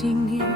jingin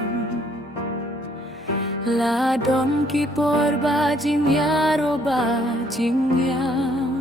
La don ki por bajing ya ro bajing yang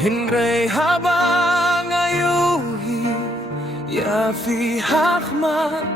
Hinray habang ayuhi ya fi hakmat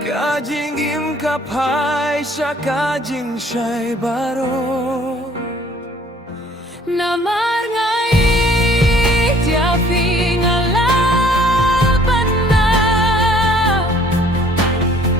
Kajing im kapai sa kajing siya'y baro Namar ngai dia fi ngalaban na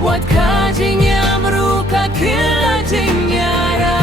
Wat kajing ya meruka kila jing yara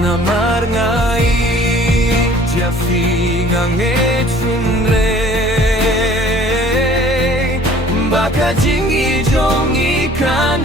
Namar ngai dia fi nganget finre Baka jingi jong ikan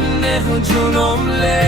junom le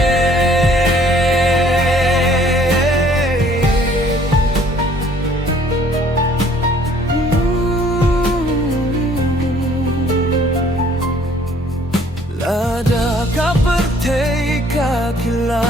Lada kaperte kakila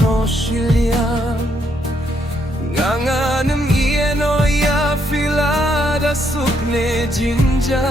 no silian Nganganem ieno ya filada sukne jinja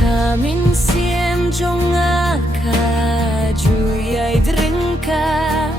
Kamin siem jonga kajuyay drinkat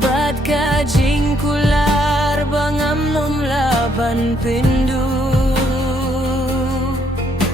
Bad kajing kular bangam nom laban pindu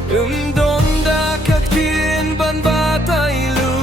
Umdonda kaktin ban batay lu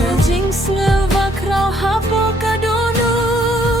Kajing sngelvak raw hapo kadonu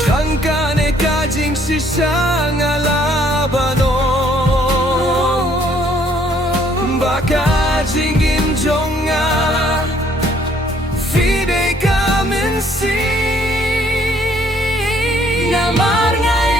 Tangkane kajing sisang alabano Baka jingin jonga Fide kamen si Namar ngai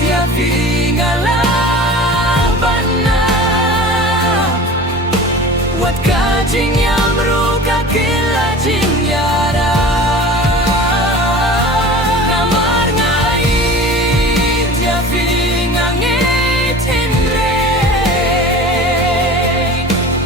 dia fingalaban na Wat kajing yang meruka kila jing yara Namar ngai dia fingangitin re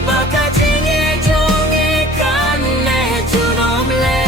Baka jingi jong ikan ne junom le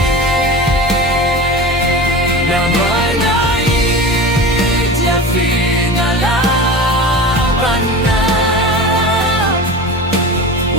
Namar ngai dia fingalaban na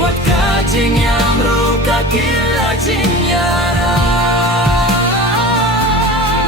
Wat kajing yang meruka kila jing yara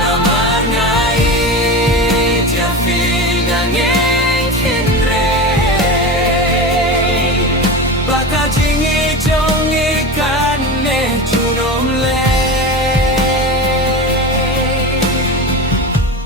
Namar ngai dia fingangitin re Baka jingi jong ikan ne junom le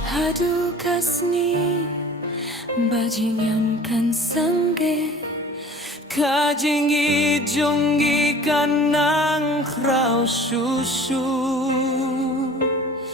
Hadu kasni bajing yang kan sangge Kajing ijong ikan ng kraw susu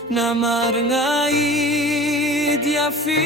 Namar ngai dia fi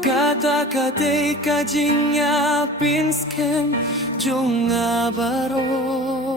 Kata kate kajing ya pinskem jong abaro